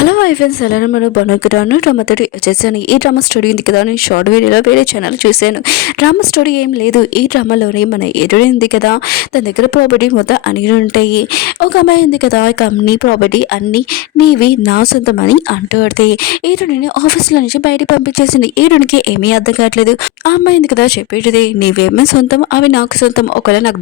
Hello hi friends, ఎలా మనం బాగున్నాను. డ్రామా తోటి వచ్చేసాను. ఈ డ్రామా స్టోరీ ఉంది కదా, నేను షార్ట్ వీడియోలో వేరే ఛానల్ చూశాను. డ్రామా స్టోరీ ఏం లేదు. ఈ డ్రామాలోనే మన హీరోయిన్ ఉంది కదా, తన దగ్గర ప్రాపర్టీ మొత్తం అన్నీ ఉంటాయి. ఒక అమ్మాయి ఉంది కదా, ఇక నీ ప్రాపర్టీ అన్నీ నీవి, నా సొంతం అని అంటూ పడతాయి. హీరోయిన్ ఆఫీస్లో నుంచి బయటికి పంపించేసింది. హీరోయిన్కి ఏమీ అర్థం కావట్లేదు. ఆ అమ్మాయి ఉంది కదా చెప్పేటిది, నీవేమో సొంతం, అవి నాకు సొంతం. ఒకవేళ నాకు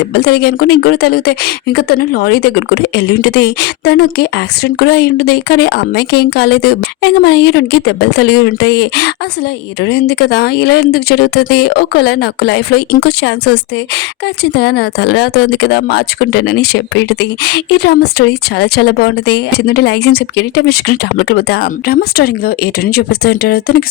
దెబ్బలు తగిలాయి అనుకో నీకు కూడా తగులుతాయి. ఇంకా తను లారీ దగ్గర కూడా వెళ్ళి ఉంటుంది. తనకి యాక్సిడెంట్ కూడా అయి ఉంటుంది. కానీ ఆ అమ్మాయికి ఏం కాలేదు. ఇంకా మన హీరోయిన్కి దెబ్బలు తగిలి ఉంటాయి. అసలు హీరోయిన్ ఉంది కదా, ఇలా ఎందుకు జరుగుతుంది? ఒకవేళ నాకు లైఫ్లో ఇంకో ఛాన్స్ వస్తే ఖచ్చితంగా నా తలరాత ఉంది కదా మార్చుకుంటానని చెప్పేది. ఈ డ్రామా స్టోరీ చాలా చాలా బాగుంటుంది. చిన్న లైక్ చేసి చెప్పి టైం ఇచ్చుకుని డ్రామాకి పోతాం. డ్రామా స్టార్టింగ్ లో హీరోయిన్ చూపిస్తూ ఉంటాడు. తనకి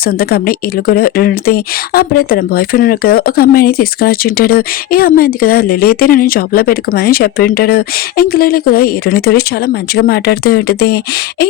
సొంత కంపెనీ ఇల్లు కూడా ఉంటుంది. అప్పుడే తన బాయ్ ఫ్రెండ్ ఉన్నాడు కదా, ఒక అమ్మాయిని తీసుకుని వచ్చి ఉంటాడు. ఈ అమ్మాయి ఉంది కదా, లిలీ అయితే నేను జాబ్ లో పెట్టుకోమని చెప్పి ఉంటాడు. ఇంకా లిలీ కూడా హీరోయిన్ తోటి చాలా మంచిగా మాట్లాడుతూ ఉంటుంది.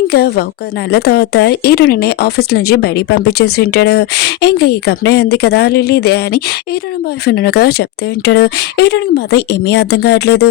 ఇంకా ఒక నెల తర్వాత హీరోయిన్ ఆఫీస్ నుంచి బయటికి పంపించేసి ఉంటాడు. ఇంకా ఈ కంపెనీ ఉంది కదా లిలీదే అని హీరోయిన్ బాయ్ ఫ్రెండ్ కదా చెప్తూ ఉంటాడు. హీరోయిన్కి మాత్రం ఏమీ అర్థం కావట్లేదు.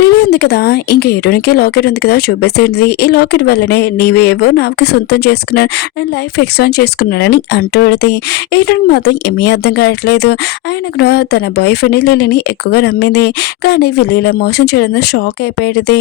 లిలీ ఉంది కదా, ఇంకా హీరోయిన్కి లాకెట్ ఉంది కదా చూపిస్తుంది. ఈ లాకెట్ వల్లనే నీవేవో నాకు సొంతం చేసుకున్నాను, నేను లైఫ్ ఎక్స్పాండ్ చేసుకున్నానని అంటూ పెడితే హీరోయిన్కి మాత్రం ఏమీ అర్థం కావట్లేదు. ఆయన కూడా తన బాయ్ ఫ్రెండ్ లిలీని ఎక్కువగా నమ్మింది. కానీ వీళ్ళు ఇలా మోసం చేయడంతో షాక్ అయిపోయేది.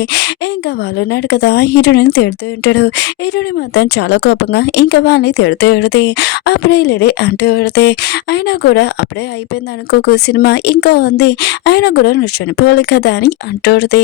ఇంకా వాళ్ళు ఉన్నాడు కదా, హీరోయిన్ తిడుతూ ఉంటాడు. హీరోయిన్ మాత్రం చాలా కోపంగా ఇంకా వాళ్ళని తిడుతూ పెడితే అప్పుడే లేడీ అంటూ పెడితే అయినా కూడా అప్పుడే అయిపోయింది అనుకోకు సినిమా ఇంకా ఉంది, అయినా కూడా నువ్వు చనిపోవాలి కదా అని అంటూ పెడితే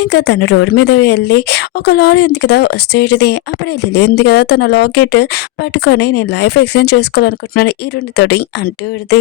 ఇంకా తన రోడ్డు మీద వెళ్ళి ఒక లారీ ఉంది కదా వస్తేది. అప్పుడే లిలీ ఉంది కదా, తన లాకెట్ పట్టుకొని నేను లైఫ్ ఎక్స్చేంజ్ చేసుకోవాలనుకుంటున్నాను హీరోయిన్ తోటి అంటూ పెడితే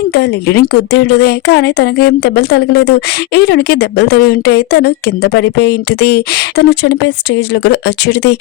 ఇంకా లిలీని గుద్ది ఉంటుంది. కానీ తనకి ఏం దెబ్బలు తగలేదు. హీరోయిన్కి దెబ్బలు తగిలి ఉంటే తను కింద పడిపోయి ఉంటుంది. తను చనిపోయే స్టేజ్ లో కూడా వచ్చేది.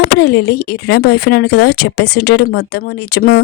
అప్పుడే లిలీ హీరోయిన్ బాయ్ ఫ్రెండ్ కదా చెప్పేసి ఉంటాడు మొత్తము నిజము.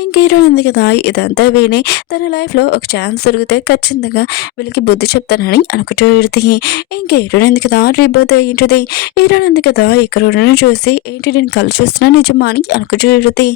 ఇంక హీరోయిన్ ఉంది కదా, ఇదంతా విని తన లైఫ్ లో ఒక ఛాన్స్ దొరికితే ఖచ్చితంగా వీళ్ళకి బుద్ధి చెప్తానని అనుకుంటూ పెడుతుంది. ఇంక హీరోయిన్ ఉంది కదా రీబర్త్ అయ్యింటుంది. హీరోయిన్ ఉంది కదా ఇక్కడ చూసి ఏంటి నేను కళ్ళు చూస్తున్నా నిజమా అని అనుకుంటూ పెడుతుంది.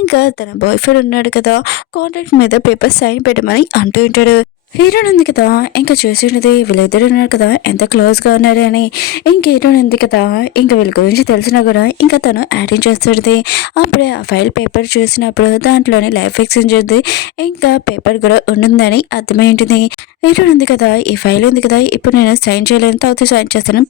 ఇంకా తన బాయ్ ఫ్రెండ్ ఉన్నాడు కదా, కాంట్రాక్ట్ మీద పేపర్ సైన్ పెట్టమని అంటూ ఉంటాడు. హీరోయిన్ ఉంది కదా, ఇంకా చూసినది వీళ్ళిద్దరు ఉన్నారు కదా ఎంత క్లోజ్గా ఉన్నారు అని. ఇంక హీరోయిన్ ఉంది కదా, ఇంకా వీళ్ళ గురించి తెలిసినా కూడా ఇంకా తను యాడింగ్ చేస్తుంది. అప్పుడే ఆ ఫైల్ పేపర్ చూసినప్పుడు దాంట్లోని లైఫ్ ఎక్స్చేంజ్ ఉంది, ఇంకా పేపర్ కూడా ఉంటుందని అర్థమైంటుంది. హీరోయిన్ ఉంది కదా, ఈ ఫైల్ ఉంది కదా, ఇప్పుడు నేను సైన్ చేయలేను, తర్వాత సైన్ చేస్తానని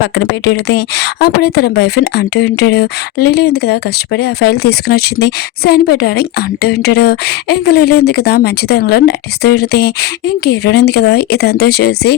పక్కన పెట్టేది. అప్పుడే తన బాయ్ ఫ్రెండ్ అంటూ ఉంటాడు, లిలీ ఉంది కదా కష్టపడి ఆ ఫైల్ తీసుకుని వచ్చింది, సైన్ పెట్టాలని అంటూ ఉంటాడు. ఇంకా లిలీ ఉంది కదా మంచితనంలో నటిస్తూ ఉంటుంది. ఇంక హీరోయిన్ కదా ఇదంతా చూసి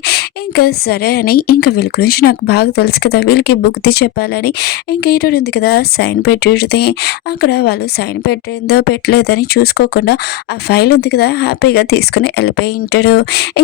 ఇంకా సరే అని ఇంకా వీళ్ళ గురించి నాకు బాగా తెలుసు కదా, వీళ్ళకి బుద్ధి చెప్పాలని ఇంకా హీరోయిన్ ఉంది కదా సైన్ పెట్టేది. అక్కడ వాళ్ళు సైన్ పెట్టేందో పెట్టలేదని చూసుకోకుండా ఆ ఫైల్ ఉంది కదా హ్యాపీగా తీసుకుని వెళ్ళిపోయి ఉంటాడు.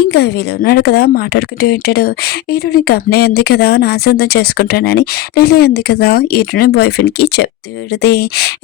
ఇంకా వీళ్ళు ఉన్నాడు కదా మాట్లాడుకుంటూ ఉంటాడు. హీరోయిన్ కంపెనీ ఉంది కదా నా సొంతం చేసుకుంటానని లిలీ ఉంది కదా హీరోయిన్ బాయ్ ఫ్రెండ్కి చెప్తూ ఉంటుంది.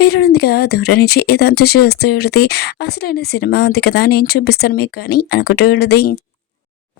హీరోయిన్ ఉంది కదా దూరం నుంచి ఇదంతా చూస్తూ ఉంటుంది. అసలైన సినిమా ఉంది కదా నేను చూపిస్తాను మీకు అని అనుకుంటూ ఉండదు.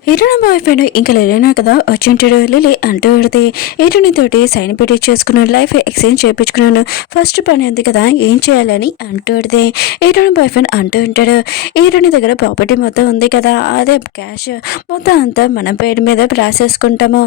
హీరోయిన్ బాయ్ ఫ్రెండ్ ఇంకా లిలీనా కదా వచ్చింటాడు. లిలీ అంటూ పెడితే హీరోయిన్ తోటి సైన్ పెట్టి చేసుకున్నాను, లైఫ్ ఎక్స్చేంజ్ చేయించుకున్నాను, ఫస్ట్ పని ఉంది కదా ఏం చేయాలని అంటూ పెడితే హీరోయిన్ బాయ్ ఫ్రెండ్ అంటూ ఉంటాడు. హీరోయిన్ దగ్గర ప్రాపర్టీ మొత్తం ఉంది కదా, అదే క్యాష్ మొత్తం అంతా మనం పేరు మీద రాసేసుకుంటాము,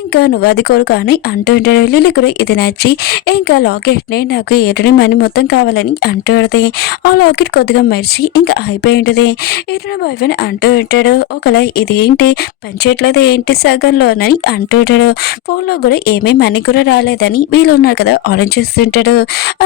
ఇంకా నువ్వు అది కోరు కానీ అంటూ ఉంటాడు. లిలీ కూడా ఇది నచ్చి ఇంకా లాకెట్ని నాకు హీరోయిన్ మనీ మొత్తం కావాలని అంటూ పెడితే ఆ లాకెట్ కొద్దిగా మరిచి ఇంకా అయిపోయి ఉంటుంది. హీరోయిన్ బాయ్ ఫ్రెండ్ అంటూ ఉంటాడు, ఒకలా ఇది ఏంటి పనిచేయట్లేదు ఏంటి సగంలోనని అంటుంటాడు. ఫోన్లో కూడా ఏమీ మనీ కూడా రాలేదని వీళ్ళు ఉన్నారు కదా ఆలోచిస్తుంటాడు.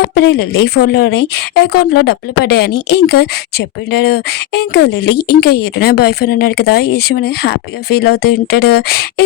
అప్పుడే లిల్లీ ఫోన్లోనే అకౌంట్లో డబ్బులు పడ్డాయని ఇంకా చెప్పింటాడు. ఇంకా లిల్లీ ఇంకా హీరోయిన్ బాయ్ ఫ్రెండ్ ఉన్నాడు కదా ఈ విషయమని హ్యాపీగా ఫీల్ అవుతూ ఉంటాడు.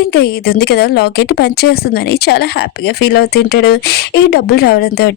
ఇంకా ఇది ఉంది కదా లాకెట్ పనిచేస్తుందని చాలా హ్యాపీగా ఫీల్ అవుతుంటాడు. ఈ డబ్బులు రావడంతో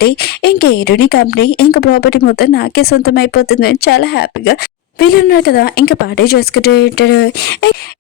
ఇంకా హీరోయిన్ కంపెనీ ఇంకా ప్రాపర్టీ మొత్తం నాకే సొంతం అయిపోతుందని చాలా హ్యాపీగా వీళ్ళు ఉన్నారు కదా ఇంకా పార్టీ చేసుకుంటూ ఉంటాడు.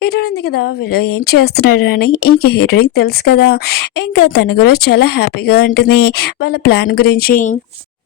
హీరోయిన్ ఉంది కదా వీళ్ళు ఏం చేస్తున్నాడు అని ఇంక హీరోయిన్ తెలుసు కదా, ఇంకా తను కూడా చాలా హ్యాపీగా ఉంటుంది వాళ్ళ ప్లాన్ గురించి.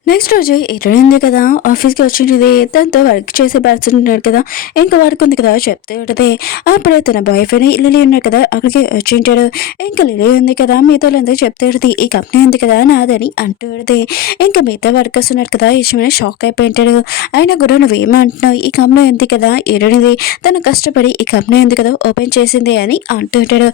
నెక్స్ట్ రోజు హీరోయిన్ ఉంది కదా ఆఫీస్కి వచ్చింది. దాంతో వర్క్ చేసే పర్సన్ ఉన్నాడు కదా, ఇంకా వర్క్ ఉంది కదా చెప్తూ ఉంటుంది. అప్పుడే తన బాయ్ ఫ్రెండ్ లిలీ ఉన్నాడు కదా అక్కడికి వచ్చింటాడు. ఇంకా లిలీ ఉంది కదా మిగతా చెప్తూ ఉంటుంది ఈ కంపెనీ ఉంది కదా నాదని అంటూ ఉంటుంది. ఇంకా మిగతా వర్కర్స్ ఉన్నారు కదా ఈ విషయమని షాక్ అయిపోయింటాడు. అయినా కూడా నువ్వేమంటున్నావు, ఈ కంపెనీ ఉంది కదా హీరోయిన్ది, తను కష్టపడి ఈ కంపెనీ ఉంది కదా ఓపెన్ చేసింది అని అంటూ ఉంటాడు.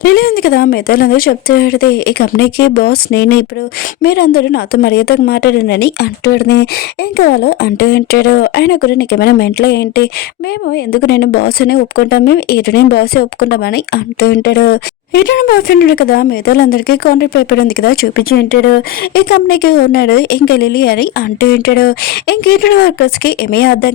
లిలీ ఉంది కదా మిగతాలందరూ చెప్తూ ఈ కంపెనీకి బాస్ నేను ఇప్పుడు మీరందరూ నాతో మర్యాదగా మాట్లాడండి అంటూడిని ఇంకా వాళ్ళు అంటూ ఉంటాడు ఆయన కూడా నీకేమైనా మెంట్లో ఏంటి మేము ఎందుకు నేను బాస్ అని ఒప్పుకుంటాం మేము ఈరోజు బాసే ఒప్పుకుంటామని అంటూ ఉంటాడు ఈటన బాయ్ ఫ్రెండ్ ఉన్నాడు కదా మిగతాలందరికీ కాంట్రాక్ట్ పేపర్ ఉంది కదా చూపించి ఉంటాడు ఈ కంపెనీకి ఉన్నాడు ఇంకా లిలీ అని అంటూ ఉంటాడు ఇంక ఈటన వర్కర్స్కి ఏమీ అర్థం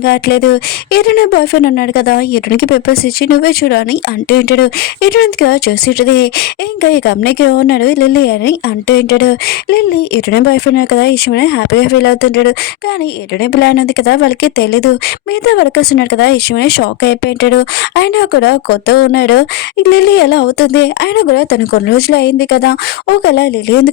కావట్లేదు ఈటన బాయ్ ఫ్రెండ్ ఉన్నాడు కదా ఈటనికి పేపర్స్ ఇచ్చి నువ్వే చూడు అని అంటూ ఉంటాడు ఈటనికి కదా చూసి ఉంటుంది ఇంకా ఈ కంపెనీకి ఉన్నాడు లిల్లీ అని అంటూ ఉంటాడు లిల్లీ ఈటనే బాయ్ ఫ్రెండ్ కదా ఈ విషయమని హ్యాపీగా ఫీల్ అవుతుంటాడు కానీ ఈటనే ప్లాన్ ఉంది కదా వాళ్ళకి తెలీదు మిగతా వర్కర్స్ ఉన్నాడు కదా ఈ విషయమని షాక్ అయిపోయింటాడు ఆయన కూడా కొత్త ఉన్నాడు లిల్లీ ఎలా అవుతుంది ఆయన కూడా తను కొన్ని రోజులు అయింది కదా ఒకలా లిల్లీ ఉంది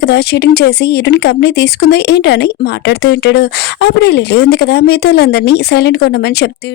కదా చీటింగ్ చేసి ఈరుని కంపెనీ తీసుకుంది ఏంటని మాట్లాడుతూ ఉంటాడు అప్పుడు లిల్లీ ఉంది కదా మిగతాలందరినీ సైలెంట్గా ఉండమని చెప్తూ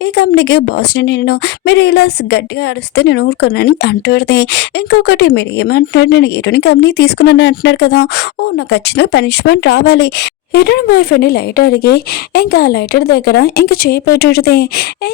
ఈ కంపెనీకి బాస్ని నేను మీరు ఇలా గట్టిగా అరిస్తే నేను ఊరుకున్నాను అంటుంది ఇంకొకటి మీరు ఏమంటున్నారు నేను ఈరుని కంపెనీ తీసుకున్నాను అంటున్నారు కదా ఓ నాకు ఖచ్చితంగా పనిష్మెంట్ రావాలి ఈటన్ బాయ్ ఫ్రెండ్ లైట్ అడిగి ఇంకా ఆ లైటర్ దగ్గర ఇంకా చేయి పెట్టుతుంది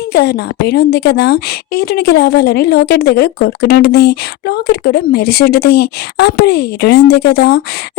ఇంకా నా పెయిన్ ఉంది కదా ఈటనికి రావాలని లాకెట్ దగ్గర కొట్టుకుని లాకెట్ కూడా మెరిసి ఉంటుంది అప్పుడే ఈటన్ ఉంది కదా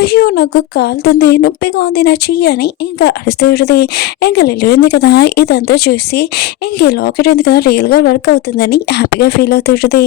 అయ్యో నాకు కాలుతుంది నొప్పిగా ఉంది నా చెయ్యి అని ఇంకా అరుస్తూ ఉంటుంది ఇంకా లిల్లీ ఉంది కదా ఇదంతా చూసి ఇంక ఈ లాకెట్ ఉంది కదా రియల్గా వర్క్ అవుతుందని హ్యాపీగా ఫీల్ అవుతుంటుంది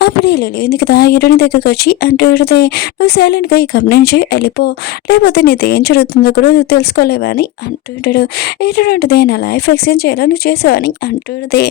అప్పుడే లిల్లీ ఉంది కదా ఈటన్ దగ్గరకు వచ్చి అంటూ ఉంటుంది నువ్వు సైలెంట్గా ఈ కంపెనీ నుంచి వెళ్ళిపో లేకపోతే నీతో ఏం జరుగుతుందో కూడా నువ్వు తెలుసుకోలేవా అని అంటుంటాడు ఏంటంటే నా లైఫ్ ఎక్స్చేంజ్ చేయాలని నువ్వు చేసావని అంటుంది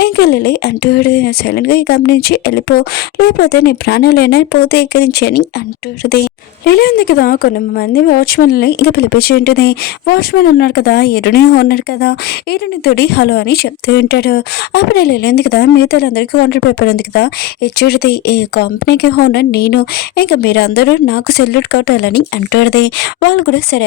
ఇంకెళ్ళి అంటుడు సైలెంట్గా ఈ కంపెనీ నుంచి వెళ్ళిపో లేకపోతే నీ ప్రాణాలైనా పోతే ఇక్కడి నుంచి అని అంటుంది రిలే ఉంది కదా కొంతమంది వాచ్మెన్ని ఇంకా పిలిపించి ఉంటుంది వాచ్మెన్ ఉన్నాడు కదా ఎరుని ఉన్నాడు కదా ఎరుని తోడి హలో అని చెప్తూ ఉంటాడు అప్పుడు వెళ్ళింది కదా మిగతాలందరికీ కాంట్రాక్ట్ పేపర్ ఉంది కదా ఇచ్చేది ఈ కంపెనీకి ఓనర్ నేను ఇంకా మీరందరూ నాకు సెల్యూట్ కొట్టాలని అంటుంది వాళ్ళు కూడా సరే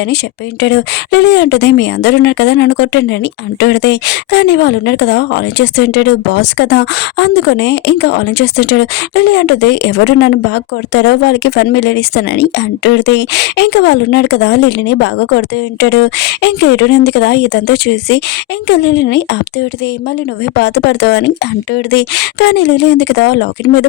అని చెప్పి ఉంటాడు లిలీ అంటుంది మీ అందరూ ఉన్నారు కదా నన్ను కొట్టండి అని అంటుంది కానీ వాళ్ళు ఉన్నారు కదా ఆలోచిస్తూ ఉంటాడు బాస్ కదా అందుకనే ఇంకా ఆలోచిస్తుంటాడు లిలీ అంటుంది ఎవరు నన్ను బాగా కొడతారో వాళ్ళకి 1 మిలియన్ ఇస్తానని అంటుంది ఇంకా వాళ్ళు ఉన్నాడు కదా లిలీని బాగా కొడుతూ ఉంటాడు ఇంకా ఎరుడు ఉంది కదా ఇదంతా చూసి ఇంకా లిలీని ఆపుతూ ఉంటుంది మళ్ళీ నువ్వే బాధపడతావు అని అంటుంది కానీ లిలీ ఉంది కదా లాకెట్ మీద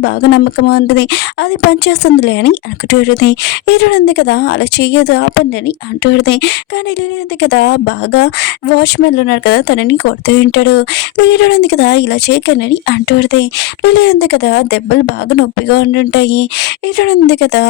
బాగా నమ్మకం ఉంటుంది అది పనిచేస్తుందిలే అని అనుకుంటుంది ఎరుడు ఉంది కదా అలా చెయ్యదు ఆపండి అని అంటుంది కానీ లిలీ ఉంది కదా బాగా వాచ్మెన్లు ఉన్నారు కదా తనని కొడుతూ ఉంటాడు లీడర్ ఉంది కదా ఇలా చేయకనని అంటుంది లిలీ ఉంది కదా దెబ్బలు బాగా నొప్పిగా ఉండుంటాయి లీడర్ ఉంది కదా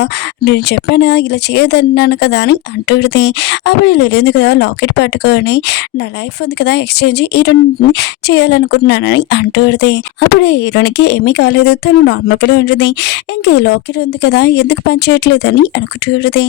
నేను చెప్పాను ఇలా చేయదన్నాను కదా అని అంటుంది అప్పుడు లిలీ ఉంది కదా లాకెట్ పట్టుకొని నా లైఫ్ ఉంది కదా ఎక్స్చేంజ్ ఈ రెండు చేయాలనుకుంటున్నానని అంటుంది అప్పుడు హీరోనికి ఏమీ కాలేదు తను నార్మల్గానే ఉంటుంది ఇంకా ఈ లాకెట్ ఉంది కదా ఎందుకు పని చేయట్లేదని అనుకుంటుంది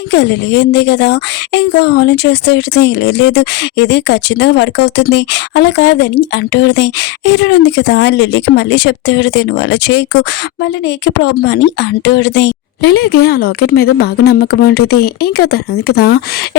ఇంకా లిలీ ఉంది కదా ఇంకా ఆలోచన చేస్తూ ఉంటుంది లేదు ఇది ఖచ్చితంగా వర్క్ అవుతుంది అలా కాదని అంటుంది హీరోయిన్ ఉంది కదా లిల్లీకి మళ్ళీ చెప్తూ నువ్వు అలా చేయకు మళ్ళీ నీకే ప్రాబ్లం అని అంటుంది లిలీకి ఆ లాకెట్ మీద బాగా నమ్మకం ఉంటుంది ఇంకా తనది కదా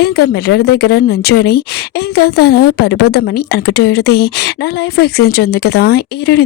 ఇంకా మిర్రర్ దగ్గర నుంచొని ఇంకా తను పడిపోద్దామని అనుకుంటుంది నా లైఫ్ ఎక్స్చేంజ్ ఉంది కదా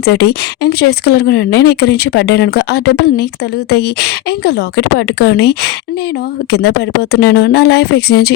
తోటి ఇంక చేసుకోవాలనుకున్నాను నేను ఇక్కడి నుంచి పడ్డాను అనుకో ఆ డబ్బులు నీకు తగులుతాయి ఇంకా లాకెట్ పట్టుకొని నేను కింద పడిపోతున్నాను నా లైఫ్ ఎక్స్చేంజ్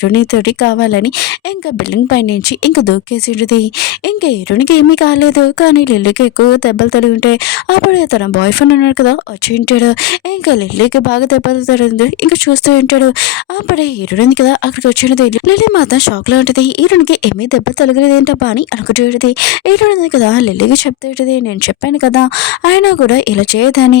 తోటి కావాలని ఇంకా బిల్డింగ్ పై నుంచి ఇంకా దూకేసి ఉంటుంది ఇంకా హీరోనికి ఏమీ కాలేదు కానీ లిల్లీకి ఎక్కువ దెబ్బలు తగిలి ఉంటాయి అప్పుడు తన బాయ్ ఫ్రెండ్ ఉన్నాడు కదా వచ్చి ఉంటాడు ఇంకా లిల్లీకి బాగా దెబ్బలు తగిలింది ఇంకా చూస్తూ ఉంటాడు అప్పుడే హీరోయిన్ కదా అక్కడికి వచ్చినది లిల్లీ మాత్రం షాక్ లో ఉంటుంది హీరోయిన్కి ఏమీ దెబ్బ తగలేదు ఏంటబ్బా అని అనుకుంటుంది హీరోయిన్ కదా లిల్లీకి చెప్తుంటది నేను చెప్పాను కదా ఆయన కూడా ఇలా చేయదని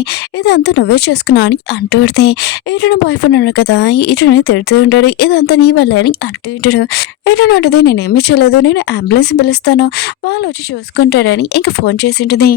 ఇదంతా నువ్వే చేసుకున్నా అని అంటుంది హీరోయిన్ బాయ్ ఫ్రెండ్ ఉన్నాడు కదా హీరోయిన్ తిడుతూ ఉంటాడు ఇదంతా నీ వల్ల అని అంటూ ఉంటాడు హీరోయిన్ అంటది నేనేమీ చేయలేదు నేను అంబులెన్స్ పిలుస్తాను వాళ్ళు వచ్చి చూసుకుంటారని ఇంకా ఫోన్ చేసి ఉంటుంది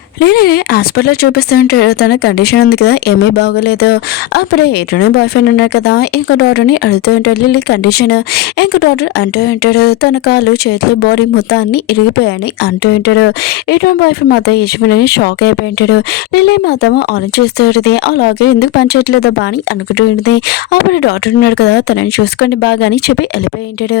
నేనే హాస్పిటల్లో చూపిస్తూ ఉంటాడు తన కండిషన్ ఉంది కదా ఏమీ బాగోలేదు అప్పుడే ఎటునే బాయ్ ఫ్రెండ్ ఉన్నారు కదా ఇంకో డాక్టర్ని అడుగుతూ ఉంటాడు లిల్లీ కండిషన్ ఇంకో డాక్టర్ అంటూ ఉంటాడు తన కాళ్ళు చేతులు బాడీ మొత్తాన్ని ఇరిగిపోయాయని అంటూ ఉంటాడు ఎటునే బాయ్ ఫ్రెండ్ మాత్రం యజమాని షాక్ అయిపోయి ఉంటాడు లిల్లీ మాత్రం ఆలోచిస్తూ ఉంటుంది అలాగే ఎందుకు పనిచేయట్లేదు బా అని అనుకుంటూ ఉంటుంది అప్పుడు డాక్టర్ ఉన్నాడు కదా తనని చూసుకోండి బాగా అని చెప్పి వెళ్ళిపోయి ఉంటాడు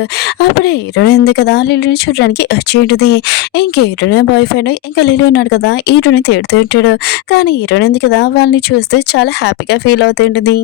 అప్పుడే హీరోయిన్ ఉంది కదా లిల్లీని చూడడానికి వచ్చి ఉంటుంది ఇంక హీరోయిన్ బాయ్ ఫ్రెండ్ ఇంకా లిల్లీ ఉన్నాడు కదా హీరోని తిడుతూ ఉంటాడు కానీ హీరోయిన్ ఉంది కదా వాళ్ళని చూస్తే చాలా హ్యాపీగా ఫీల్ అవుతుంటుంది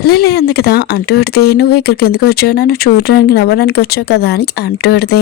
లిల్లీ ఉంది కదా అంటూడితే, "నువ్వు ఇక్కడికి ఎందుకు వచ్చావు? నన్ను చూడడానికి, నవ్వడానికి వచ్చావు కదా" అని అంటూడితే,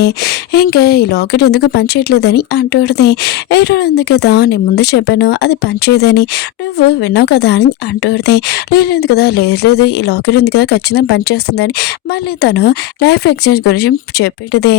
ఇంకా ఈ లాకెట్ ఎందుకు పనిచేయట్లేదని అంటూడితే, "ఏరోడు ఉంది కదా, నేను ముందు చెప్పాను అది పనిచేయదని, నువ్వు విన్నావు కదా" అని అంటూడితే, "లేదు ఉంది కదా, లేదు లేదు ఈ లాకెట్ ఉంది కదా ఖచ్చితంగా పనిచేస్తుందని" మళ్ళీ తను లైఫ్ ఎక్స్చేంజ్ గురించి చెప్పేటిది.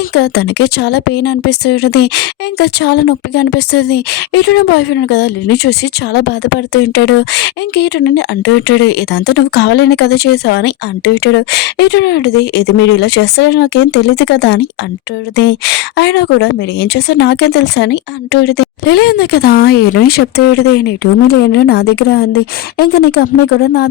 ఇంకా తనకి చాలా పెయిన్ అనిపిస్తుంటది. ఇంకా చాలా నొప్పిగా అనిపిస్తుంది. ఇటు నా బాయ్ ఫ్రెండ్ కదా లిల్లీని చూసి చాలా బాధపడుతూ ఉంటాడు. ఇంక ఇటునని అంటూ ఉంటాడు, "ఇదంతా నువ్వు కావాలనే కదా చేసావు" అని అంటూ ఉంటాడు. ఇటునంటది, "ఇది మీరు ఇలా చేస్తారని నాకేం తెలీదు కదా" అని అంటుడిది. అయినా కూడా మీరు ఏం చేస్తారో నాకేం తెలుసా అని అంటుడిది. లిల్లీ ఉంది కదా ఏమని చెప్తూ ఉంటది, "నీ 2 మిలియన్ నా దగ్గర ఉంది. ఇంకా నీ కంపెనీ కూడా నా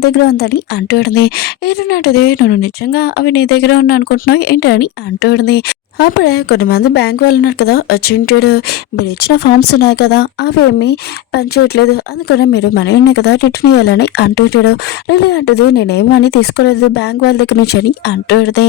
దగ్గర ఉందని" అంటుడిది. ఇటునంటది, "నువ్వు నిజంగా అవి నీ దగ్గర ఉన్నాయి అనుకుంటున్నావు ఏంటి" అని అంటుడిది. అప్పుడే కొంతమంది బ్యాంక్ వాళ్ళు ఉన్నారు కదా వచ్చింటాడు. మీరు ఇచ్చిన ఫామ్స్ ఉన్నాయి కదా అవేమి పనిచేయట్లేదు, అందుకని మీరు మనీ ఉన్నాయి కదా రిటర్న్ ఇవ్వాలని అంటుంటాడు. లిల్లీ అంటుంది, "నేనేం మనీ తీసుకోలేదు బ్యాంక్ వాళ్ళ దగ్గర నుంచి" అని అంటుంది.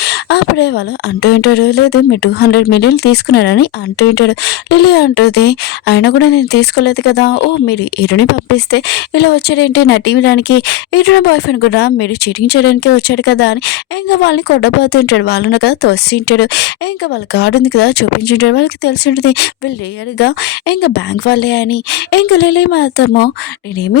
అప్పుడే వాళ్ళు అంటూ ఉంటారు, "లేదు మీరు 200 మిలియన్ తీసుకున్నారని" అంటూ ఉంటాడు. లిల్లీ అంటుంది, "అయినా కూడా నేను తీసుకోలేదు కదా, ఓ మీరు ఇరుని పంపిస్తే ఇలా వచ్చాడేంటి నటించడానికి, ఇరు బాయ్ ఫ్రెండ్ కూడా మీరు చీటింగ్ చేయడానికి వచ్చాడు కదా అని ఇంకా వాళ్ళని కొట్టబోతుంటాడు. వాళ్ళను కదా తోస్తుంటాడు. ఇంకా వాళ్ళ కార్డ్ ఉంది కదా చూపించుంటాడు. వాళ్ళకి తెలిసి ఉంటుంది వీళ్ళు రియల్‌గా ఇంక బ్యాంక్ వాళ్ళే అని. ఇంక లిల్లీ మాత్రము, "నేనేమీ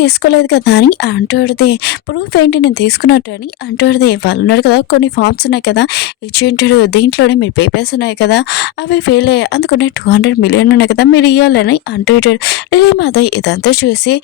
తీసుకోలేదు కదా" అని అంటూడిది. "ప్రూఫ్ ఏంటి నేను తీసుకున్నట్టు" అని అంటూడిది. "వాళ్ళున్నారు కదా కొన్ని ఫార్మ్స్ ఉన్నాయి కదా ఇచ్చింటాడు. దీంట్లోనే మీ పేపర్స్ ఉన్నాయి కదా అవి ఫెయిల్ అయ్యాయి. అందుకనే 200 మిలియన్ ఉన్నాయి కదా మీరు ఇయ్యాలని" అంటుంటాడు. లిల్లీ మాత్రం ఇదంతా చూసి,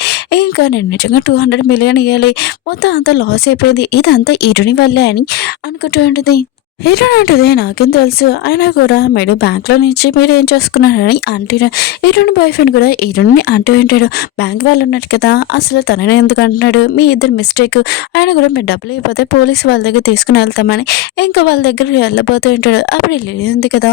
ఇంకా నేను నిజంగా 200 మిలియన్ ఇయ్యాలి. మొత్తం అంతా లాస్ అయిపోయింది. ఇదంతా ఈరుని వల్లే అని అనుకుంటూ ఉంటది. ఏంటంటది, "నాకేం తెలుసు. అయినా కూడా మీరు బ్యాంక్‌లో నుంచి మీరేం చేసుకున్నారని" అంటున్నా. ఇరుని బాయ్ ఫ్రెండ్ కూడా ఇరున్ని అంటూ ఉంటాడు. "బ్యాంక్ వాళ్ళు ఉన్నారు కదా! అసలు తననే ఎందుకు అంటున్నాడు? మీ ఇద్దరి మిస్టేక్. అయినా కూడా మీరు డబ్బులు ఇవ్వకపోతే పోలీస్ వాళ్ళ దగ్గర తీసుకొని వెళ్తామని" ఇంకా వాళ్ళ దగ్గరికి వెళ్ళబోతూ ఉంటాడు. అప్పుడు లిల్లీ ఉంది కదా!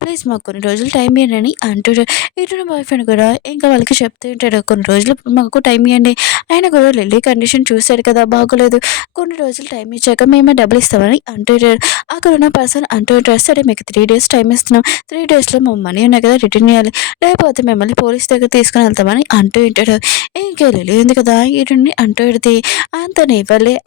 "ప్లీజ్ మాకు కొన్ని రోజులు టైం ఇయ్యండి" అని అంటాడు. ఇరుని బాయ్ ఫ్రెండ్ కూడా ఇంకా వాళ్ళకి చెప్తూ ఉంటాడు, "కొన్ని రోజులు మాకు టైం ఇయ్యండి." అయినా కూడా లిల్లీ కండిషన్ చూసాడు కదా బాగోలేదు. "కొన్ని రోజులు టైం ఇచ్చాక మేమే డబ్బులు ఇస్తామని" అంటుంటాడు. అక్కడున్న పర్సన్ అంటూ ఉంటారు, "సరే మీకు 3 డేస్ టైం ఇస్తున్నాం. 3 డేస్‌లో మా మనీ ఉన్నాయి కదా రిటర్న్ ఇయ్యాలి. లేకపోతే మిమ్మల్ని పోలీస్ దగ్గర తీసుకొని వెళ్తామని" అంటూ ఉంటాడు. ఇంక లిల్లీ ఉంది కదా ఈడున్ని అంటూ ఉంటది, "అంత నీ వల్లే.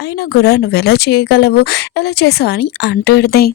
అయినా కూడా నువ్వెలా చేయగలవు? ఎలా చేసావు?" అని అంటూ ఉంటది.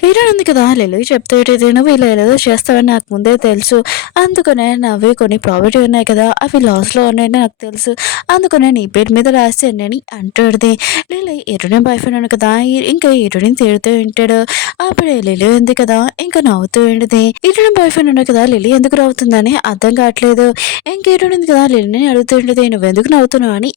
హీరోయిన్ ఉంది కదా లిల్లీ చెప్తూ ఉంటది, "నువ్వు ఇలా ఏదేదో చేస్తావని నాకు ముందే తెలుసు. అందుకనే నావి కొన్ని ప్రాపర్టీ ఉన్నాయి కదా అవి లాస్‌లో ఉన్నాయని నాకు తెలుసు. అందుకనే నీ పేరు మీద రాశాను" అని అంటూడిది. లిల్లీ హీరోయిన్ బాయ్ ఫ్రెండ్ ఉంది కదా ఇంకా హీరోయిన్ తిడుతూ ఉంటాడు. అప్పుడే లిల్లీ ఉంది కదా ఇంకా నవ్వుతూ ఉంటది. హీరోయిన్ బాయ్ ఫ్రెండ్ ఉంది కదా లిల్లీ ఎందుకు నవ్వుతుందని అర్థం కావట్లేదు. ఇంక హీరోయిన్ ఉంది కదా లిల్లీని అడుగుతూ ఉంటది, "నువ్వెందుకు నవ్వుతున్నావు" అని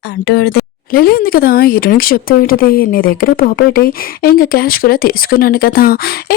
అంటూడిది. లిల్లీ ఉంది కదా హీరోయిన్‌కి చెప్తూ ఉంటది, "నీ దగ్గర ప్రాపర్టీ ఇంకా క్యాష్ కూడా తీసుకున్నాను కదా!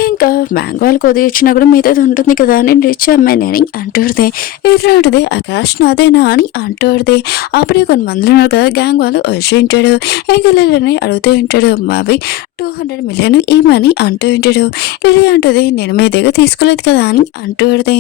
ఇంకా బ్యాంక్ వాళ్ళకి వదిలి ఇచ్చినా కూడా మిగతాది ఉంటుంది కదా! నేను రిచ్ అమ్మాయిని" అని అంటూడిది. హీరోయిన్ అంటది, "ఆ క్యాష్ నాదేనా" అని అంటూడిది. అప్పుడే కొంతమంది ఉన్నారు కదా గ్యాంగ్ వాళ్ళు వచ్చి ఉంటాడు. ఇంకా లిల్లీని అడుగుతూ ఉంటాడు, "మావి 200 మిలియన్ ఇమ్మని" అంటూ ఉంటాడు. లిల్లీ అంటది, "నేను మీ దగ్గర తీసుకోలేదు కదా" అని అంటూడిది.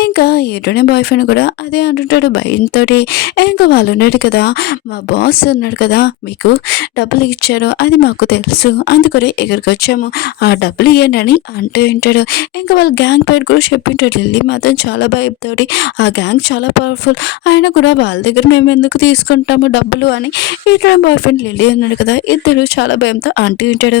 ఇంకా హీరోయిన్ బాయ్ ఫ్రెండ్ కూడా అదే అంటుంటాడు భయంతోటి. ఇంకా వాళ్ళు ఉన్నారు కదా, "మా బాస్ ఉన్నాడు కదా మీకు డబ్బులు ఇచ్చారు అది మాకు తెలుసు, అందుకనే ఇక్కడికి వచ్చాము, ఆ డబ్బులు ఇవ్వండి" అని అంటూ ఉంటాడు. ఇంకా వాళ్ళ గ్యాంగ్ పేరు కూడా చెప్పింటాడు. లిల్లీ మాత్రం చాలా భయంతోటి, "ఆ గ్యాంగ్ చాలా పవర్ఫుల్, అయినా కూడా వాళ్ళ దగ్గర మేము ఎందుకు తీసుకుంటాము డబ్బులు" అని ఇతర బాయ్ ఫ్రెండ్ లిల్లీ ఉన్నాడు కదా ఇద్దరు చాలా భయంతో అంటూ ఉంటాడు.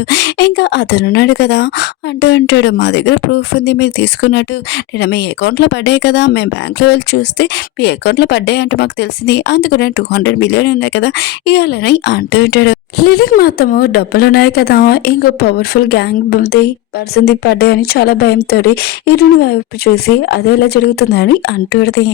ఇంకా అతను ఉన్నాడు కదా అంటూ ఉంటాడు, "మా దగ్గర ప్రూఫ్ ఉంది మీరు తీసుకున్నట్టు, నేను మీ అకౌంట్లో పడ్డాయి కదా మేము బ్యాంక్లో వెళ్ళి చూస్తే మీ అకౌంట్లో పడ్డాయి అంటే మాకు తెలిసింది, అందుకనే 200 మిలియన్ ఉన్నాయి కదా ఇవ్వాలని" అంటూ ఉంటాడు. లిలీకి మాత్రము డబ్బులున్నాయి కదా ఇంకో పవర్ఫుల్ గ్యాంగ్ ఉంది పర్సన్‌ది పడ్డాయని చాలా భయంతోటి హీరోయిన్ వైపు చూసి అదే ఇలా జరుగుతుందని అంటూడిది.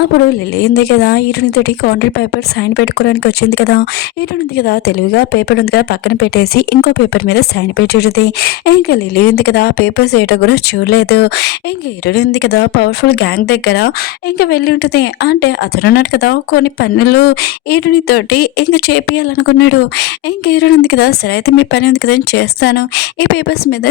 అప్పుడు లిల్లీ ఉంది కదా హీరోయిన్‌తోటి కాంట్రాక్ట్ పేపర్ సైన్ పెట్టుకోవడానికి వచ్చింది కదా! హీరోయిన్ ఉంది కదా తెలివిగా పేపర్ ఉంది కదా పక్కన పెట్టేసి ఇంకో పేపర్ మీద సైన్ పెట్టేటిది. ఇంక లిల్లీ ఉంది కదా పేపర్స్ ఏటో కూడా చూడలేదు. ఇంక హీరోయిన్ ఉంది కదా పవర్ఫుల్ గ్యాంగ్ దగ్గర ఇంక వెళ్ళి ఉంటది. అంటే అతనున్నాడు కదా కొన్ని పనులు హీరోయిన్‌తోటి ఇంక చేపియాలనుకున్నాడు. ఇంక హీరోయిన్ ఉంది కదా, "సరే అయితే మీ పని ఉంది కదా నేను చేస్తాను. ఈ పేపర్స్ మీద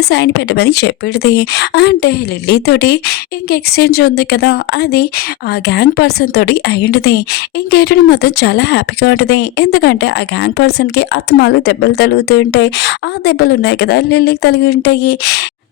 సైన్ పెట్టమని" చెప్పిడిది. అంటే లిల్లీ తోటి ఇంక ఎక్స్చేంజ్ ఉంది కదా అది ఆ గ్యాంగ్ పర్సన్ తోటి అయ్యుంటది. ఇంక హీరోయిన్ మాత్రం చాలా హ్యాపీగా ఉంటది. ఎందుకంటే ఆ గ్యాంగ్ పర్సన్‌కి అత్తమాలు దెబ్బలు తగులుతూ ఉంటాయి. ఆ దెబ్బలు ఉన్నాయి కదా లిల్లీకి తగిలి ఉంటాయి.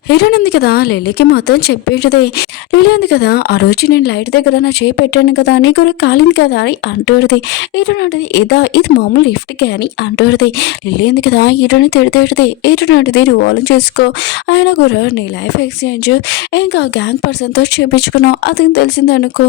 హీరోయిన్ ఉంది కదా లిల్లీకి మొత్తం చెప్పేటదే. లిల్లీ ఉంది కదా ఆ రోజు నేను లైట్ దగ్గర నా చేయి పెట్టాను కదా నీకు కాలింది కదా అని అంటూడది. హీరోయిన్ అంటది ఇదా ఇది మామూలు లిఫ్ట్కే అని అంటూడది. లిల్లీ ఉంది కదా హీరోని తిడితేటది. హీరోయిన్ అంటది నువ్వు ఆలోచన చేసుకో ఆయన కూడా నీ లైఫ్ ఎక్స్చేంజ్ ఇంకా గ్యాంగ్ పర్సన్తో చేపించుకున్నావు అతనికి తెలిసిందనుకో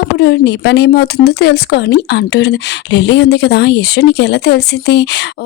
అప్పుడు నీ పని ఏమవుతుందో తెలుసుకో అని అంటూడది. లిల్లీ ఉంది కదా యశ్ నీకు ఎలా తెలిసింది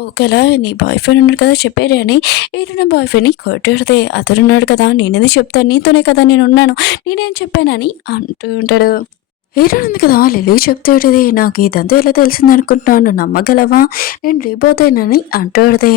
ఒకవేళ నీ బాయ్ ఫ్రెండ్ ఉన్నాడు కదా చెప్పారు అని హీరోయిన్ బాయ్ ఫ్రెండ్ని కొట్టాడితే అతను ఉన్నాడు కదా నేనేది చెప్తాను నీతోనే కదా నేను ఉన్నాను నేనేం చెప్పానని అంటూ ఉంటాడు. హీరోయిన్ ఉంది కదా లిల్లీ చెప్తాడుది నాకు ఇదంతా ఎలా తెలిసింది అనుకుంటున్నాను నువ్వు నమ్మగలవా నేను రేపోతానని అంటాడుదే.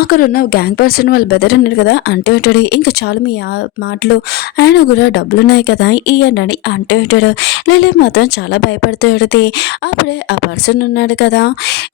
అక్కడ ఉన్న గ్యాంగ్ పర్సన్ వాళ్ళు బెదర్ అన్నాడు కదా అంటూ ఉంటాడు ఇంకా చాలు మీ మాటలు ఆయన కూడా డబ్బులు ఉన్నాయి కదా ఇవ్వండి అని అంటూ ఉంటాడు. లిల్లీ మాత్రం చాలా భయపడుతాడుది. అప్పుడే ఆ పర్సన్ ఉన్నాడు కదా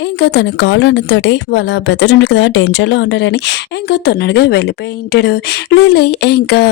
ఇంకా తన కాల్ ఉండతోటి వాళ్ళ బెదర్ ఉన్నాడు కదా డేంజర్లో ఉన్నాడని ఇంకా తొందరగా వెళ్ళిపోయి ఉంటాడు. లిల్లీ ఇంకా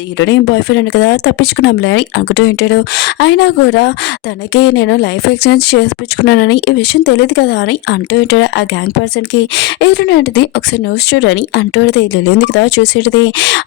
హీరోయిన్ బాయ్ ఫ్రెండ్ కదా తప్పించుకున్నాంలే అని అనుకుంటూ ఉంటాడు. అయినా కూడా తనకి నేను లైఫ్ ఎక్స్చేంజ్ చేయించుకున్నానని ఈ విషయం తెలియదు కదా అని అంటూ ఉంటాడు ఆ గ్యాంగ్ పర్సన్కి. హీరోయిన్ అంటది ఒకసారి న్యూస్ చూడని అంటూ ఉంటుంది. లిల్లీ ఉంది కదా చూసేది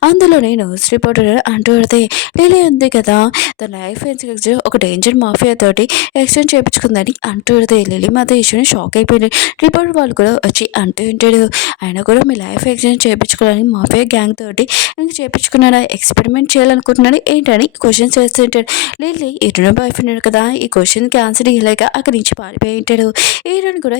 అందులోనే న్యూస్ రిపోర్టర్ అంటూ ఉంటుంది. లిల్లీ ఉంది కదా తన లైఫ్ ఎక్స్చేంజ్ ఒక డేంజర్ మాఫియా తోటి ఎక్స్చేంజ్ చేయించుకుందని అంటూ ఉంటుంది. లిల్లీ మాత్రం ఇష్యూని షాక్ అయిపోయింది. రిపోర్టర్ వాళ్ళు కూడా వచ్చి అంటూ ఉంటాడు ఆయన కూడా మీ లైఫ్ ఎక్స్చేంజ్ చేయించుకోవాలని మాఫియా గ్యాంగ్ తోటి ఇంక చేయించుకున్నాడా ఎక్స్పెరిమెంట్ చేయాలనుకుంటున్నాడు ఏంటని క్వశ్చన్స్ వేస్తుంటాడు. లిల్లీ హీరోయిన్ బాయ్ ఫ్రెండ్ కదా ఈ క్వశ్చన్కి ఆన్సర్ ఇవ్వలేక అక్కడి నుంచి పారిపోయి ఉంటాడు. హీరోయిన్ కూడా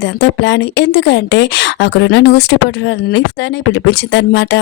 ఇదంతా ప్లాన్ ఎందుకంటే అక్కడున్న న్యూస్ రిపోర్టర్ వాళ్ళని దాన్ని పిలిపించింది అనమాట.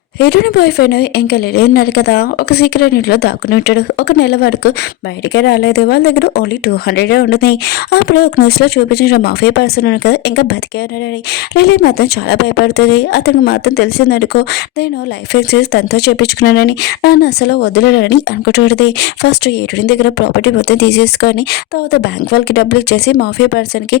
హీరోయిన్ బాయ్ ఫ్రెండ్ ఇంకా లిల్లీ ఉన్నారు కదా ఒక సీక్రెట్ ఇంట్లో దాక్కుని ఉంటాడు. ఒక నెల వరకు బయటకే రాలేదు. వాళ్ళ దగ్గర ఓన్లీ 200 ఉంటుంది. అప్పుడు ఒక న్యూస్లో చూపించిన మాఫియా పర్సన్ ఉన్నాడు కదా ఇంకా బతికే ఉన్నాడని లిల్లీ మాత్రం చాలా భయపడుతుంది. అతనికి మాత్రం తెలిసిందనుకో నేను లైఫ్ ఎక్స్చేంజ్ తనతో చేయించుకున్నానని నన్ను అసలు వదిలేడని అనుకుంటుంది. ఫస్ట్ హీరోయిన్ దగ్గర ప్రాపర్టీ మొత్తం తీసేసుకొని తర్వాత బ్యాంక్ వాళ్ళకి డబ్బులు ఇచ్చేసి మాఫియా పర్సన్కి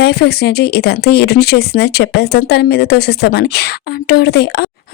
లైఫ్ ఎక్స్చేంజ్ ఇదంతా హీరోయిన్ చేసిందని చెప్పేస్తాను తన మీద తోసేస్తామని అంటుంది.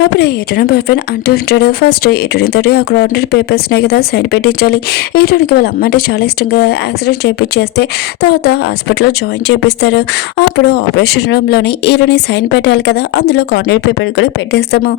అప్పుడే హీరోయిన్ బాయ్ ఫ్రెండ్ అంటూ ఉంటాడు ఫస్ట్ హీరోయిన్ తోటి అక్కడ ఆల్రెడీ పేపర్స్ ఉన్నాయి కదా సైన్ పెట్టించాలి. హీరోయిన్కి వాళ్ళ అమ్మ అంటే చాలా ఇష్టంగా యాక్సిడెంట్ చేయించేస్తే తర్వాత హాస్పిటల్లో జాయిన్ చేపిస్తారు. అప్పుడు ఆపరేషన్ రూమ్లోని హీరోయిన్ సైన్ పెట్టాలి కదా అందులో కాంట్రాక్ట్ పేపర్ కూడా పెట్టేస్తాము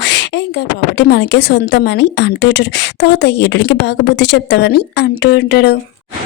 ఇంకా ప్రాపర్టీ మనకే సొంతం అని అంటూ ఉంటాడు. తర్వాత హీరోయిన్కి బాగా బుద్ధి చెప్తామని అంటూ ఉంటాడు.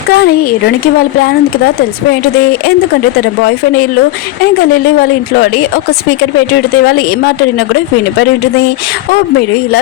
కానీ హీరోయిన్కి వాళ్ళ ప్లాన్ ఉంది కదా తెలిసిపోయి ఉంటుంది. ఎందుకంటే తన బాయ్ ఫ్రెండ్ ఇల్లు ఇంకా లిల్లీ వాళ్ళ ఇంట్లో ఒక స్పీకర్ పెట్టి ఉంటుంది. వాళ్ళు ఏం మాట్లాడినా కూడా వినిపడి ఉంటుంది. ఓ మీరు ఇలా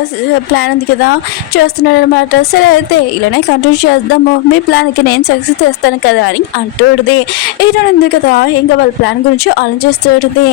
ప్లాన్ ఉంది కదా చేస్తున్నాడు అనమాట. సరే అయితే ఇలానే కంటిన్యూ చేద్దాము మీ ప్లాన్కి నేను సక్సెస్ చేస్తాను కదా అని అంటూ ఉంటుంది. హీరోయిన్ ఉంది కదా ఇంకా వాళ్ళ ప్లాన్ గురించి ఆలోచిస్తూ ఉంటుంది.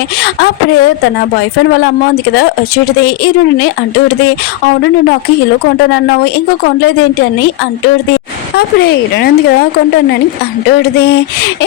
అప్పుడే తన బాయ్ ఫ్రెండ్ వాళ్ళ అమ్మ ఉంది కదా వచ్చేటిది హీరోయిన్ అంటూ ఉంటుంది అవును నువ్వు నాకు ఇల్లు కొంటానన్నావు ఇంకో కొనలేదు ఏంటి అని అంటూ ఉంటుంది. అప్పుడే హీరోయిన్ ఉంది కదా కొంటానని అంటూడిది.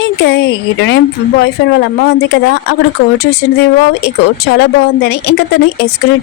ఇంకా హీరోయిన్ బాయ్ ఫ్రెండ్ వాళ్ళ అమ్మ ఉంది కదా అక్కడ కోట్ చూసింది. ఓ ఈ కోట్ చాలా బాగుందని ఇంకా తను వేసుకుని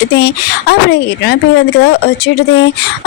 అప్పుడే హీరోయిన్ పేరు ఉంది కదా వచ్చేటిది.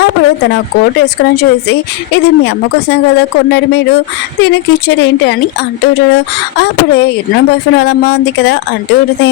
అప్పుడు తన కోట్ వేసుకుని చూసి ఇది మీ అమ్మ కోసం కదా కొన్నాడు మీరు దీనికి ఇచ్చారు ఏంటి అని అంటుంటాడు. అప్పుడే హీరోయిన్ బాయ్ ఫ్రెండ్ వాళ్ళ అమ్మ ఉంది కదా అంటూడిది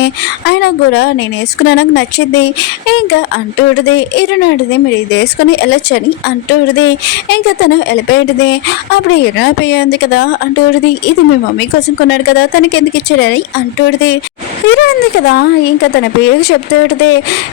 అయినా కూడా నేను వేసుకున్నా నాకు నచ్చింది ఇంకా అంటూడిది. హీరోయిన్ అంటుంది మీరు ఇది వేసుకొని వెళ్ళొచ్చని అంటూడిది. ఇంకా తను వెళ్ళిపోయింది. అప్పుడు హీరోయిన్ పోయింది కదా అంటూడిది ఇది మీ మమ్మీ కోసం కొన్నాడు కదా తనకి ఎందుకు ఇచ్చాడని అంటూడిది. హీరోయిన్ ఉంది కదా ఇంకా తన పేరు చెప్తూ ఉంటుంది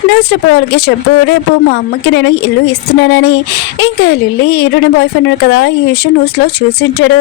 న్యూస్ పేపర్ వాళ్ళకి చెప్పు రేపు మా అమ్మకి నేను ఇల్లు ఇస్తున్నానని. ఇంకా లిల్లీ హీరోయిన్ బాయ్ ఫ్రెండ్ కదా ఈ విషయం న్యూస్లో చూసింటాడు.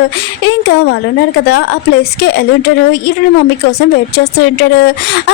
ఇంకా వాళ్ళు ఉన్నారు కదా ఆ ప్లేస్కి వెళ్ళి ఉంటాడు. హీరోయిన్ మమ్మీ కోసం వెయిట్ చేస్తూ ఉంటాడు.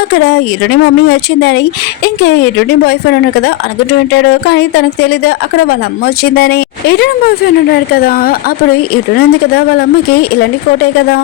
అక్కడ హీరోయిన్ మమ్మీ వచ్చిందని ఇంకా హీరోయిన్ బాయ్ ఫ్రెండ్ ఉన్నాడు కదా అనుకుంటూ ఉంటాడు. కానీ తనకు తెలీదు అక్కడ వాళ్ళ అమ్మ వచ్చిందని. హీరోయిన్ బాయ్ ఫ్రెండ్ ఉన్నాడు కదా అప్పుడు హీరోయిన్ ఉంది కదా వాళ్ళ అమ్మకి ఇలాంటి కోటే కదా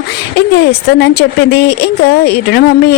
ఇంకా ఇస్తానని చెప్పింది. ఇంకా హీరోయిన్ మమ్మీ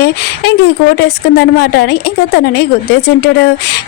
ఇంక ఈ కోట్ వేసుకుందనమాట అని ఇంకా తనని గుర్తింటాడు.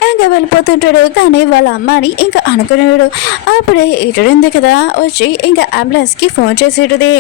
ఇంకా వెళ్ళిపోతుంటాడు. కానీ వాళ్ళ అమ్మని ఇంకా అనుకునేవాడు. అప్పుడే హీరోయిన్ ఉంది కదా వచ్చి ఇంకా అంబులెన్స్కి ఫోన్ చేసేది.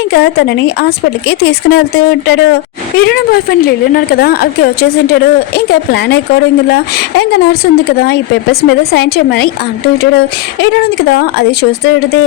ఇంకా తనని హాస్పిటల్కి తీసుకుని వెళ్తూ ఉంటాడు. హీరోయిన్ బాయ్ ఫ్రెండ్ లిల్లీ ఉన్నాడు కదా అక్కడికి వచ్చేసి ఉంటాడు. ఇంకా ప్లాన్ అకార్డింగ్లా ఇంకా నర్స్ ఉంది కదా ఈ పేపర్స్ మీద సైన్ చేయమని అంటూ ఉంటాడు. హీరోయిన్ ఉంది కదా అది చూస్తూ ఉంటుంది.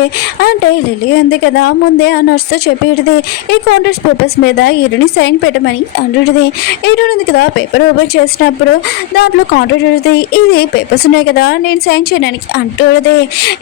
అంటే లిల్లీ ఉంది కదా ముందే ఆ నర్స్తో చెప్పేది ఈ కాంట్రాక్ట్ పేపర్స్ మీద హీరోని సైన్ పెట్టమని అంటుంది. హీరోయిన్ ఉంది కదా పేపర్ ఓపెన్ చేసినప్పుడు దాంట్లో కాంట్రాక్ట్ ఉంటుంది ఇది పేపర్స్ ఉన్నాయి కదా నేను సైన్ చేయడానికి అంటుంది.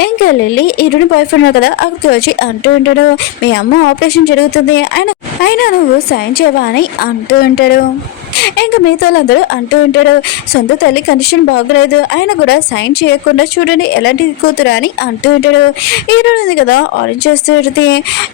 ఇంకా లిల్లీ హీరోయిన్ బాయ్ ఫ్రెండ్ కదా అక్కడికి వచ్చి అంటూ ఉంటాడు మీ అమ్మ ఆపరేషన్ జరుగుతుంది అయినా నువ్వు సైన్ చేయవా అని అంటూ ఉంటాడు. ఇంకా మిగతా వాళ్ళందరూ అంటూ ఉంటాడు, సొంత తల్లి కండిషన్ బాగలేదు, ఆయన కూడా సైన్ చేయకుండా చూడండి ఎలాంటి కూతురు అని అంటూ ఉంటాడు. హీరోయిన్ ఉంది కదా ఆరెంజ్ చేస్తూ ఉంటుంది.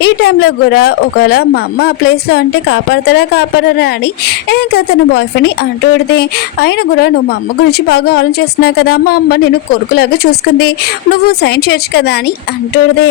ఈ టైంలో కూడా ఒకవేళ మా అమ్మ ఆ ప్లేస్లో అంటే కాపాడరా అని ఇంకా తన బాయ్ ఫ్రెండ్ని అంటూ ఉంటుంది. ఆయన కూడా నువ్వు మా అమ్మ గురించి బాగా ఆలోచిస్తున్నావు కదా, మా అమ్మ నేను కొడుకులాగా చూసుకుంది, నువ్వు సైన్ చేయొచ్చు కదా అని అంటుంది.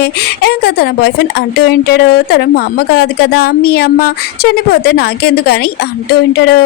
ఇంకా తన బాయ్ ఫ్రెండ్ అంటూ ఉంటాడు, తను మా అమ్మ కాదు కదా, మీ అమ్మ చనిపోతే నాకెందుకు అని అంటూ ఉంటాడు.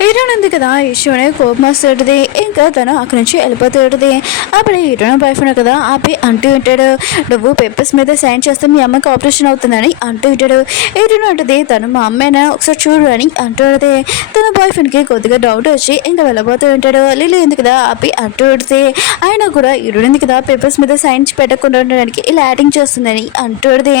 హీరోయిన్ ఉంది కదా ఇష్యూనే కోపం వస్తుంటుంది. ఇంకా తను అక్కడి నుంచి వెళ్ళిపోతూ ఉంటుంది. అప్పుడు హీరోయిన్ బాయ్ ఫ్రెండ్ కదా ఆపి అంటూ ఉంటాడు, నువ్వు పేపర్స్ మీద సైన్ చేస్తే మీ అమ్మకి ఆపరేషన్ అవుతుందని అంటూ ఉంటాడు. హీరోయిన్ ఉంటుంది, తను మా అమ్మేనా ఒకసారి చూడు అని అంటూ ఉంటుంది. తన బాయ్ ఫ్రెండ్కి కొద్దిగా డౌట్ వచ్చి ఇంకా వెళ్ళబోతూ ఉంటాడు. లిల్లీ ఉంది కదా ఆపి అంటూ ఉంటుంది, ఆయన కూడా హీరోయిన్ ఉంది కదా పేపర్స్ మీద సైన్ పెట్టకుండా ఉండడానికి ఇలా యాక్టింగ్ చేస్తుందని అంటూ ఉంటుంది.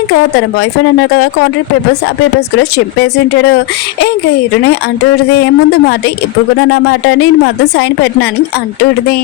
ఇంకా తన బాయ్ ఫ్రెండ్ అన్నారు కదా కాంట్రాక్ట్ పేపర్స్, ఆ పేపర్స్ కూడా చింపేసి ఉంటాడు. ఇంకా హీరోయిన్ అంటూ ఉంటుంది, ముందు మాట ఇప్పుడు కూడా నా మాట, నేను మాత్రం సైన్ పెట్టినాని అంటూ ఉంటుంది.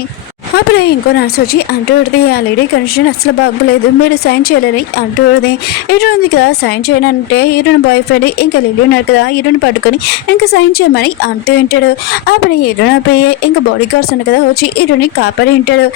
అప్పుడే ఇంకో నర్స్ వచ్చి అంటూ ఉంటుంది, ఆ లేడీ కండిషన్ అసలు బాగోలేదు, మీరు సైన్ చేయాలని అంటూ ఉంటుంది. హీరోయిన్ ఉంది కదా సైన్ చేయనంటే హీరోయిన్ బాయ్ ఫ్రెండ్ ఇంకా లిల్లీ ఉన్నారు కదా హీరోయిన్ పట్టుకొని ఇంకా సైన్ చేయమని అంటూ ఉంటాడు. అప్పుడు హీరోయిన్ పోయి ఇంకా బాడీ గార్డ్స్ ఉన్నారు కదా వచ్చి హీరోయిన్ కాపాడి ఉంటాడు.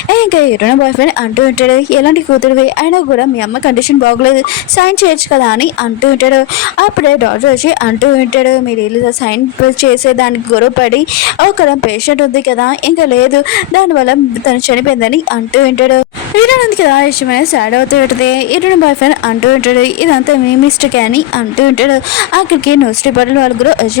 ఇంకా హీరోయిన్ బాయ్ ఫ్రెండ్ అంటూ ఉంటాడు, ఎలాంటి కూతురువి అయినా కూడా మీ అమ్మ కండిషన్ బాగోలేదు సైన్ చేయొచ్చు కదా అని అంటూ ఉంటాడు. అప్పుడే డాక్టర్ వచ్చి అంటూ ఉంటాడు, మీరు వెళ్ళి సైన్ చేసేదానికి గొడవపడి ఒక పేషెంట్ ఉంది కదా ఇంకా లేదు, దానివల్ల తను చనిపోయిందని అంటూ ఉంటాడు. హీరోయిన్ ఉంది కదా ఇష్టమైన సాడ్ అవుతూ ఉంటుంది. హీరోయిన్ బాయ్ ఫ్రెండ్ అంటూ ఉంటాడు, ఇదంతా మీ మిస్టేక్ అని అంటూ ఉంటాడు. అక్కడికి న్యూస్ పేపర్ల వాళ్ళు కూడా వచ్చి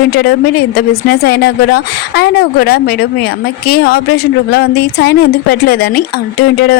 ఉంటాడు, మీరు ఇంత బిజినెస్ అయినా కూడా మీరు మీ అమ్మకి ఆపరేషన్ రూమ్లో ఉంది సైన్ ఎందుకు పెట్టలేదని అంటూ ఉంటాడు.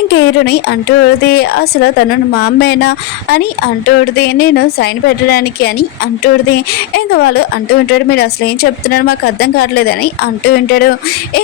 ఇంకా హీరోని అంటూ ఉంటుంది, అసలు తను మా అమ్మేనా అని అంటూ ఉంటుంది, నేను సైన్ పెట్టడానికి అని అంటూ ఉంటుంది. ఇంకా వాళ్ళు అంటూ ఉంటాడు, మీరు అసలు ఏం చెప్తున్నారు మాకు అర్థం కావట్లేదని అంటూ ఉంటాడు.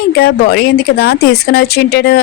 ఇంకా బాడీ ఉంది కదా తీసుకుని వచ్చి ఉంటాడు.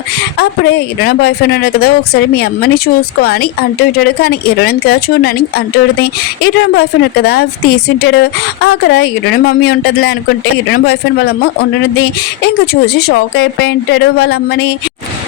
అప్పుడే హీరోయిన్ బాయ్ ఫ్రెండ్ ఉన్నాడు కదా ఒకసారి మీ అమ్మని చూసుకో అని అంటూ ఉంటాడు. కానీ హీరోయిన్ కదా చూడని అంటూ ఉంటుంది. హీరోయిన్ బాయ్ ఫ్రెండ్ కదా తీసుంటాడు. అక్కడ హీరోయిన్ మమ్మీ ఉంటుందిలే అనుకుంటే హీరోయిన్ బాయ్ ఫ్రెండ్ వాళ్ళ అమ్మ ఉండుంది. ఇంకా చూసి షాక్ అయిపోయి ఉంటాడు వాళ్ళ అమ్మని.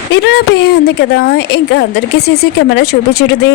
హీరోయిన్ పేరు ఉంది కదా ఇంకా అందరికీ సీసీ కెమెరా చూపించుంటుంది.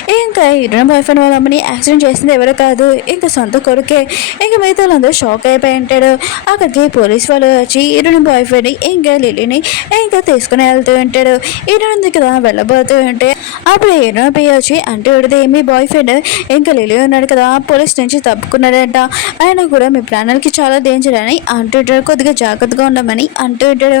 ఇంకా హీరోయిన్ బాయ్ ఫ్రెండ్ వాళ్ళ అమ్మని యాక్సిడెంట్ చేసింది ఎవరో కాదు ఇంకా సొంత కొడుకే. ఇంకా మిగతా వాళ్ళందరూ షాక్ అయిపోయి ఉంటాడు. అక్కడికి పోలీస్ వాళ్ళు వచ్చి హీరోయిన్ బాయ్ ఫ్రెండ్ ఇంకా లిల్లీని ఇంకా తీసుకుని వెళ్తూ ఉంటాడు. హీరోయిన్ ఉంది కదా వెళ్ళబోతూ ఉంటే అప్పుడు హీరోయిన్ పేరు వచ్చి అంటూ ఉంటుంది, మీ బాయ్ ఫ్రెండ్ ఇంకా లిల్లీ ఉన్నాడు కదా పోలీస్ నుంచి తప్పుకున్నాడంట, ఆయన కూడా మీ ప్రాణాలకి చాలా డేంజర్ అని అంటుంటాడు, కొద్దిగా జాగ్రత్తగా ఉండమని అంటూ ఉంటాడు.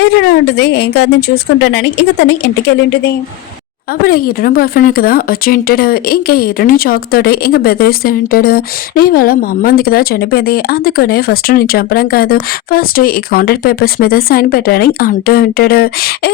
హీరోయిన్ ఉంటుంది, ఏం కాదు నేను చూసుకుంటానని ఇంకా తను ఇంటికి వెళ్ళి ఉంటుంది. అప్పుడు హీరోయిన్ బాయ్ ఫ్రెండ్ కదా వచ్చి ఉంటాడు. ఇంకా హీరోయిన్ షాక్ తోటి ఇంకా బెదిరిస్తూ ఉంటాడు, నీ వల్ల మా అమ్మ ఉంది కదా చనిపోయింది, అందుకనే ఫస్ట్ నేను చంపడం కాదు ఫస్ట్ ఈ కాంట్రాక్ట్ పేపర్స్ మీద సైన్ పెట్టాలని అంటూ ఉంటాడు.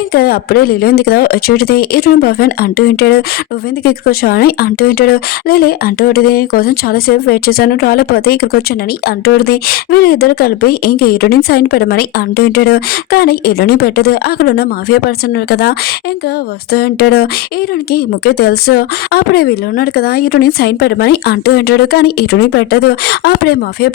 ఇంకా అప్పుడే లిల్లీ ఉంది కదా వచ్చి ఉంటుంది. హీరోయిన్ బాయ్ ఫ్రెండ్ అంటూ ఉంటాడు, నువ్వెందుకు ఇక్కడికి వచ్చావు అని అంటూ ఉంటాడు. లిల్లీ అంటూ ఉంటుంది, కోసం చాలాసేపు వెయిట్ చేశాను రాలేపోతే ఇక్కడికి వచ్చానని అంటూ ఉంటుంది. వీళ్ళు ఇద్దరు కలిపి ఇంకా హీరోయిన్ సైన్ పెట్టమని అంటూ ఉంటాడు. కానీ హీరోయిన్ పెట్టదు, అక్కడ ఉన్న మాఫియా పర్సన్ కదా ఇంకా వస్తూ ఉంటాడు. హీరోయిన్కి ముఖ్య తెలుసు. అప్పుడే వీళ్ళు ఉన్నాడు కదా హీరోయిన్ సైన్ పెట్టమని అంటూ ఉంటాడు. కానీ హీరోయిన్ పెట్టదు. అప్పుడే మాఫియా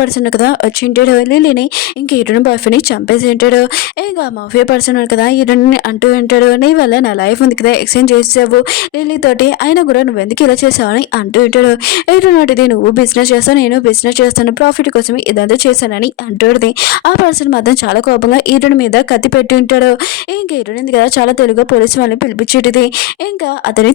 పర్సన్ కదా వచ్చి ఉంటాడు. లిల్లీని ఇంకా హీరోయిన్ బాయ్ ఫ్రెండ్ని చంపేసి ఉంటాడు. ఇంకా మాఫియా పర్సన్ కదా హీరోయిన్ అంటూ ఉంటాడు, నీ వల్ల నా లైఫ్ ఉంది కదా ఎక్స్చేంజ్ చేసావు లిల్లీ తోటి, అయినా కూడా నువ్వు ఎందుకు ఇలా చేసావు అని అంటూ ఉంటాడు. హీరోయిన్ అంటే నువ్వు బిజినెస్ చేస్తావు నేను బిజినెస్ చేస్తాను ప్రాఫిట్ కోసమే ఇదంతా చేశానని అంటుంది. ఆ పర్సన్ మాత్రం చాలా కోపంగా హీరోయిన్ మీద కత్తి పెట్టి ఉంటాడు. ఇంకా హీరోయిన్ కదా చాలా తెలుగుగా పోలీసు వాళ్ళని పిలిపించేది. ఇంకా అతన్ని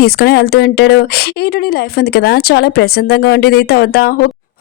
తీసుకుని వెళ్తూ ఉంటాడు. హీరోయిన్ లైఫ్ ఉంది కదా చాలా ప్రశాంతంగా ఉండేది. తర్వాత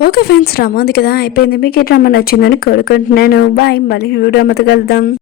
ఓకే ఫ్రెండ్స్ డ్రామా ఉంది కదా అయిపోయింది. మీకు ఈ డ్రామా నచ్చిందని కోరుకుంటున్నాను. బాయ్, మళ్ళీ డ్రామాతో కలుద్దాం.